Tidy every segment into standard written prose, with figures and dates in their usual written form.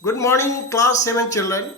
Good morning, class 7 children.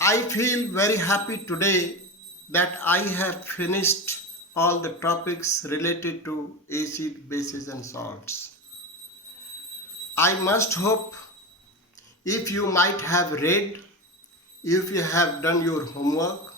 I feel very happy today that I have finished all the topics related to acid, bases, and salts. I must hope if you might have read, if you have done your homework,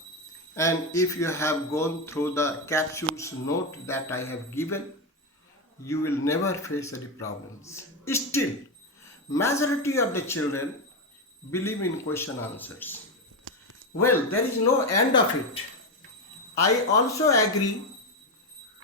and if you have gone through the capsules note that I have given, you will never face any problems. Still, majority of the children believe in question answers. Well, there is no end of it. I also agree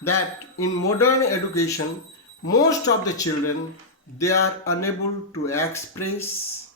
that in modern education, most of the children they are unable to express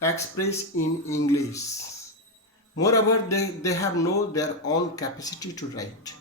in English. Moreover, they have no their own capacity to write.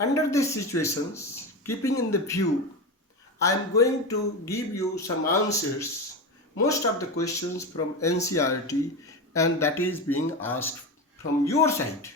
Under these situations, keeping in the view, I am going to give you some answers, most of the questions from NCERT, and that is being asked from your side.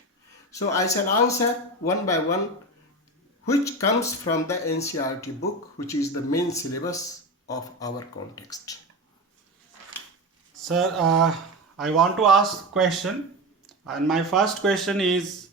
So I shall answer one by one, which comes from the NCERT book, which is the main syllabus of our context. Sir, I want to ask question, and my first question is: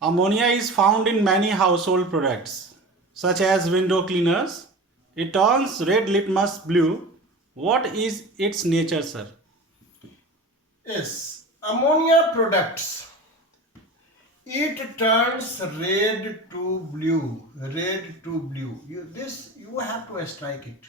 ammonia is found in many household products, such as window cleaners. It turns red litmus blue. What is its nature, sir? Yes, ammonia products. It turns red to blue. Red to blue. You have to strike it.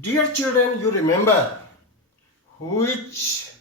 Dear children, you remember which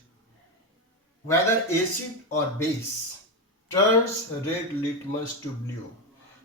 whether acid or base turns red litmus to blue.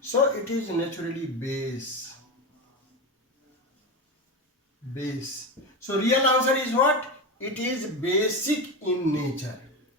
So it is naturally base. Base. So real answer is what? It is basic in nature.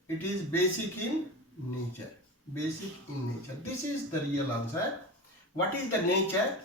It is basic in nature. Basic in nature. This is the real answer. What is the nature?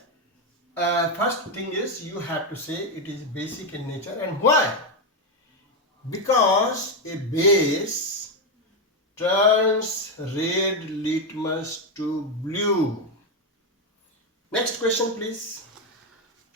First thing is you have to say it is basic in nature. And why? Because a base turns red litmus to blue. Next question, please.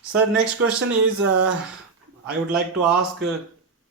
Sir, next question is I would like to ask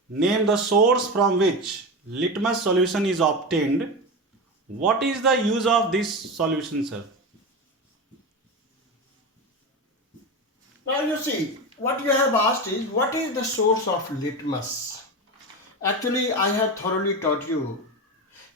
name the source from which litmus solution is obtained. What is the use of this solution, sir? Now you see, what you have asked is what is the source of litmus? Actually, I have thoroughly taught you.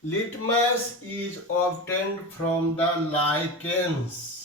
Litmus is obtained from the lichens,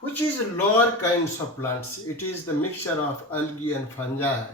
which is lower kinds of plants. It is the mixture of algae and fungi.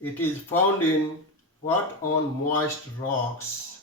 It is found in what? On moist rocks.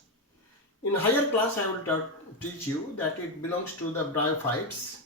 In higher class, I will teach you that it belongs to the bryophytes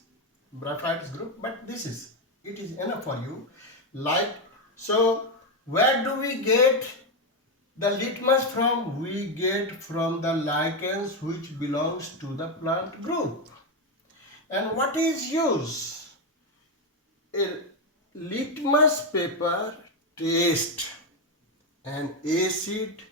group, but it is enough for you. So where do we get the litmus from? We get from the lichens, which belongs to the plant group. And what is used? A litmus paper test an acid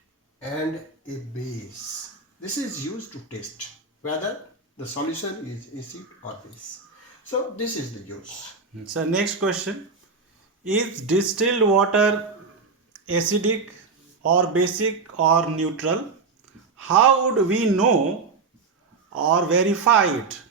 and a base. This is used to test whether the solution is acid or base. So this is the use. So next question: is distilled water acidic or basic or neutral? How would we know or verify it?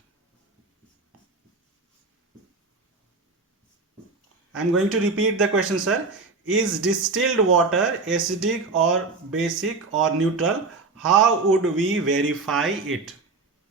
I am going to repeat the question, sir. Is distilled water acidic or basic or neutral? How would we verify it?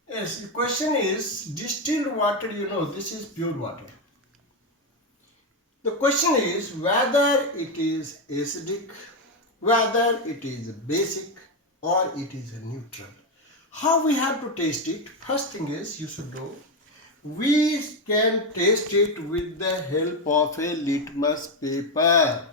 Yes, the question is distilled water, this is pure water. The question is whether it is acidic, whether it is basic, or it is neutral. How we have to taste it? First thing is you should know we can taste it with the help of a litmus paper.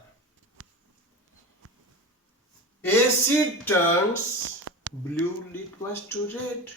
Acid turns blue litmus to red.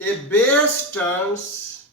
A base turns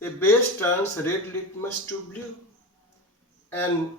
red litmus to blue, and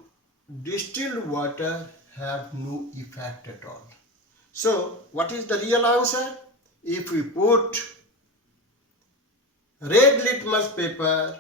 distilled water have no effect at all. So what is the real answer? If we put red litmus paper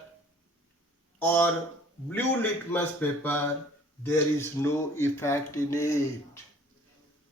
or blue litmus paper, there is no effect in it.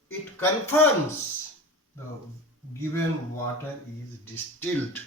It confirms the given water is distilled.